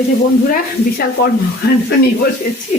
এই যে বন্ধুরা বিশাল কর্মকাণ্ড নিয়ে বসেছি।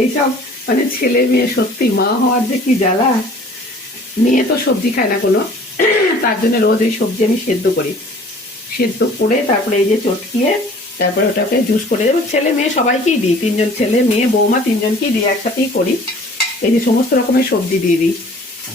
এইসব মানে ছেলে মেয়ে সত্যি মা হওয়ার যে কি জ্বালা। মেয়ে তো সবজি খায় না কোনো, তার জন্য রোজ এই সবজি আমি সেদ্ধ করি, সেদ্ধ করে তারপরে এই যে চটকিয়ে তারপরে ওটাকে জুস করে দেবো। ছেলে মেয়ে সবাইকেই দিই, তিনজন ছেলে মেয়ে বৌমা তিনজনকেই দিই, একসাথেই করি। এই যে সমস্ত রকমের সবজি দিয়ে দিই,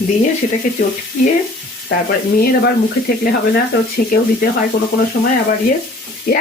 দিয়ে সেটাকে চটকিয়ে তারপরে মেয়ের আবার মুখে ঠেকলে হবে না, তো ছেঁকেও দিতে হয় কোনো কোনো সময় আবার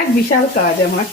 এক বিশাল কাজ আমার।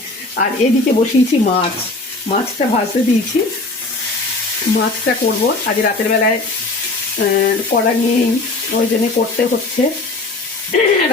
আর এদিকে বসিয়েছি মাছ, মাছটা ভাজতে দিয়েছি, মাছটা করব আজ রাতের বেলায়। কড়া নিয়েই ওই জন্যে করতে হচ্ছে,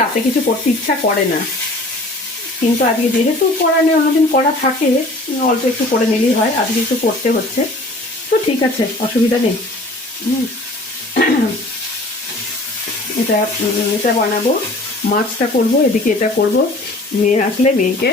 রাতে কিছু করতে ইচ্ছা করে না, কিন্তু আজকে যেহেতু কড়া নেই, অন্যদিন কড়া থাকে অল্প একটু করে নিলেই হয়, আজকে একটু করতে হচ্ছে, তো ঠিক আছে অসুবিধা নেই। এটা এটা বানাবো, মাছটা করব, এদিকে এটা করব। মেয়ে আসলে মেয়েকে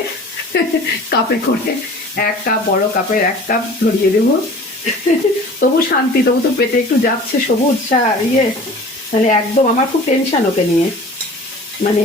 কাপে করে 1 কাপ, বড় কাপের 1 কাপ ধরিয়ে দেবো। তবু শান্তি, তবু তো পেটে একটু যাচ্ছে সবুজ তাহলে একদম আমার খুব টেনশন ওকে নিয়ে। মানে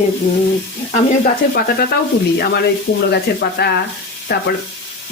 আমিও গাছের পাতা টাতাও তুলি, আমার এই কুমড়ো গাছের পাতা, তারপর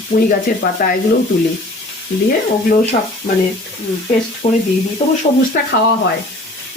পুঁই গাছের পাতা, এগুলোও তুলি, দিয়ে ওগুলো সব মানে পেস্ট করে দিয়ে দিই, তবু সবুজটা খাওয়া হয়।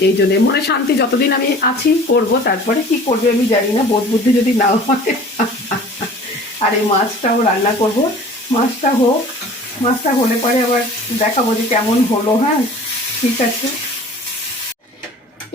এই জন্যে মনে শান্তি, যতদিন আমি আছি করব, তারপরে কি করবে আমি জানি না, বোধ বুদ্ধি যদি না হয়। আর এই মাছটাও রান্না করব, মাছটা হোক, মাছটা হলে পরে আবার দেখাবো যে কেমন হলো। হ্যাঁ ঠিক আছে।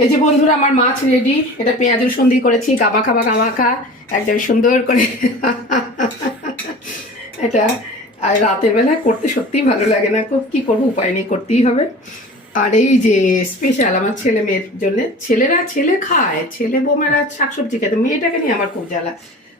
এই যে বন্ধুরা আমার মাছ রেডি, এটা পেঁয়াজ রসুন দিয়ে করেছি, গামাখা একদম সুন্দর করে। এটা আর রাতের বেলা করতে সত্যিই ভালো লাগে না, কি করবো, উপায় নেই, করতেই হবে। আর এই যে স্পেশাল আমার ছেলে মেয়ের জন্য, ছেলে খায়, ছেলে বৌমারা শাকসবজি খেতে, মেয়েটাকে নিয়ে আমার খুব জ্বালা।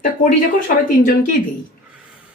তা করি যখন সবাই তিনজনকেই দিই,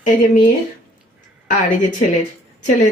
এই যে মেয়ের আর এই যে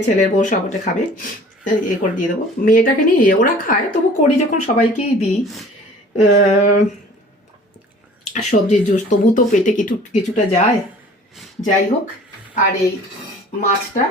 ছেলের বউ সব ওটা খাবে, এ করে দিয়ে দেবো। মেয়েটাকে নিয়ে ওরা খায়, তবু করি যখন সবাইকেই দিই সবজির জুস, তবু তো পেটে কিছুটা যায়, যাই হোক। আর এই মাছটা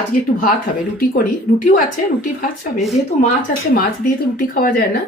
আজকে একটু ভাত হবে, রুটি করি, রুটিও আছে, রুটি ভাত হবে, যেহেতু মাছ আছে, মাছ দিয়ে তো রুটি খাওয়া যায় না,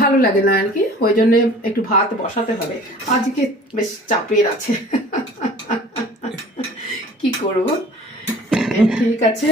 ভালো লাগে না আর কি, ওই জন্য একটু ভাত বসাতে হবে। আজকে বেশ চাপের আছে। কি করব, ঠিক আছে।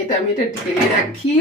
এটা আমি ঢেলে রাখি,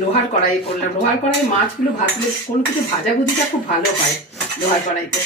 লোহার কড়াই করলাম, লোহার কড়াই মাছগুলো ভাজলে কোনো কিছু ভাজাভুজিটা খুব ভালো হয় লোহার কড়াইতে,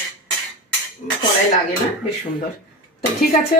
কড়াই লাগে না, বেশ সুন্দর। তো ঠিক আছে,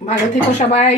ভালো থেকো সবাই।